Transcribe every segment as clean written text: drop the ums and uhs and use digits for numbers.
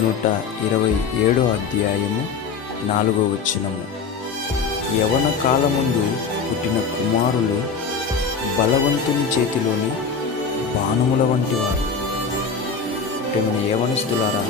127 అధ్యాయము 4వ వచనము. యవన కాలమందు పుట్టిన కుమారులు బలవంతుని చేతిలోని బాణముల వంటి వారు. ప్రేమ యవనస్తులారా,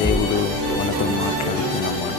దేవుడు మనతో మాట్లాడుతున్నమాట.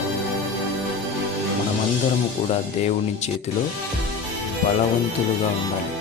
మనమందరము కూడా దేవుని చేతిలో బలవంతులుగా ఉండాలి.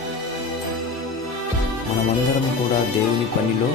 మనమందరం కూడా దేవుని పనిలో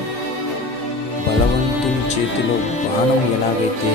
బలవంతుని చేతిలో బాణం ఎలాగైతే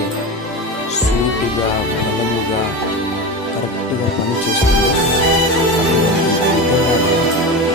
సూటిగా బలముగా కరెక్ట్గా పనిచేస్తుందో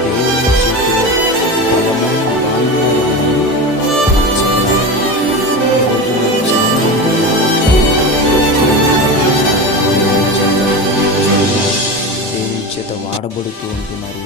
దేవుని చేతిలో బలమైన బాణాలు దేవుని చేత వాడబడుతూ ఉంటున్నారు.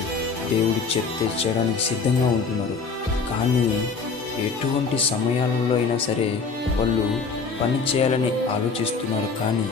దేవుడి చేత చేయడానికి సిద్ధంగా ఉంటున్నారు. కానీ ఎటువంటి సమయాలలో అయినా సరే వాళ్ళు పని చేయాలని ఆలోచిస్తున్నారు. కానీ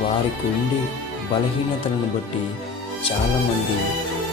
వారికి ఉండే బలహీనతలను బట్టి చాలామంది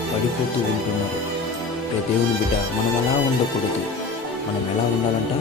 పడిపోతూ ఉంటున్నారు. దేవుని బిడ్డ, మనం అలా ఉండకూడదు. మనం ఎలా ఉండాలంట?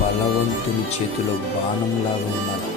బలవంతుని చేతిలో బాణంలాగా ఉండాలి.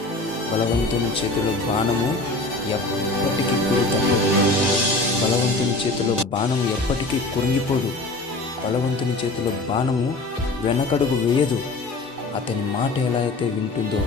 బలవంతుని చేతిలో బాణము ఎప్పటికీ తప్పదు. బలవంతుని చేతిలో బాణము ఎప్పటికీ కురింగిపోదు. బలవంతుని చేతిలో బాణము వెనకడుగు వేయదు. అతని మాట ఎలా అయితే వింటుందో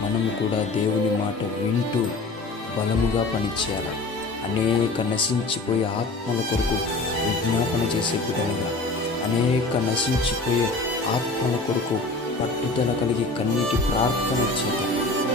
మనము కూడా దేవుని మాట వింటూ బలముగా పనిచేయాలి. అనేక నశించిపోయే ఆత్మల కొరకు విజ్ఞాపన చేసే బిడ్డలుగా, అనేక నశించిపోయే ఆత్మల కొరకు పట్టుదల కలిగి కన్నీటి ప్రార్థన చేత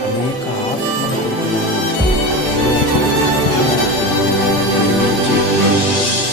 అనేక ఆత్మల కొరకు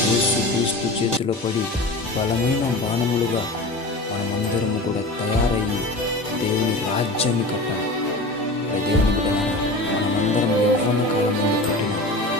యేసుక్రీస్తు చేతిలో పడి బలమైన బాణములుగా మనమందరము కూడా తయారయ్యి దేవుని రాజ్యాన్ని కట్టాలి. దేవుని బిడ్డలారా, మనమందరం యవ్వన కాలంలో పుట్టిన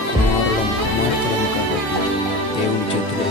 కుమారులం కుమార్తెలము కాబట్టి దేవుని చేతిలో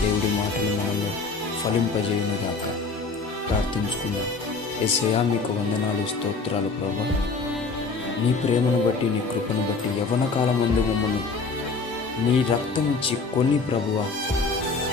దేవుడి మాటలు మనలో ఫలింపజేయునుగాక. ప్రార్థించుకుందాం. యేసయ్యా, మీకు వందనాలు, స్తోత్రాలు ప్రభువా. నీ ప్రేమను బట్టి, నీ కృపను బట్టి యవ్వన కాలం ముందు మమ్మల్ని నీ రక్తం ఇచ్చి కొన్ని ప్రభువా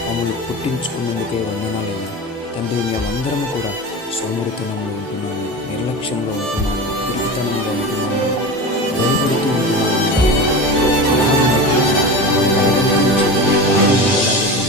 మమ్మల్ని పుట్టించుకున్నందుకే వందనాలయ్యా. తండ్రి, మేమందరము కూడా సోమరితనంలో ఉంటున్నాము, నిర్లక్ష్యంలో ఉంటున్నాము, పిరికితనంలో ఉంటున్నాము, భయపడుతూ ఉంటున్నాము.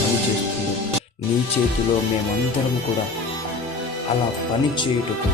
పని చేస్తుందో నీ చేతిలో మేమందరం కూడా అలా పని చేయుటకు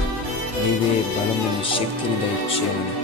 నీవే బలమును, శక్తిని దయచేయమని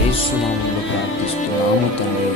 యేసు నామములో ప్రార్థిస్తున్నాము తండ్రి.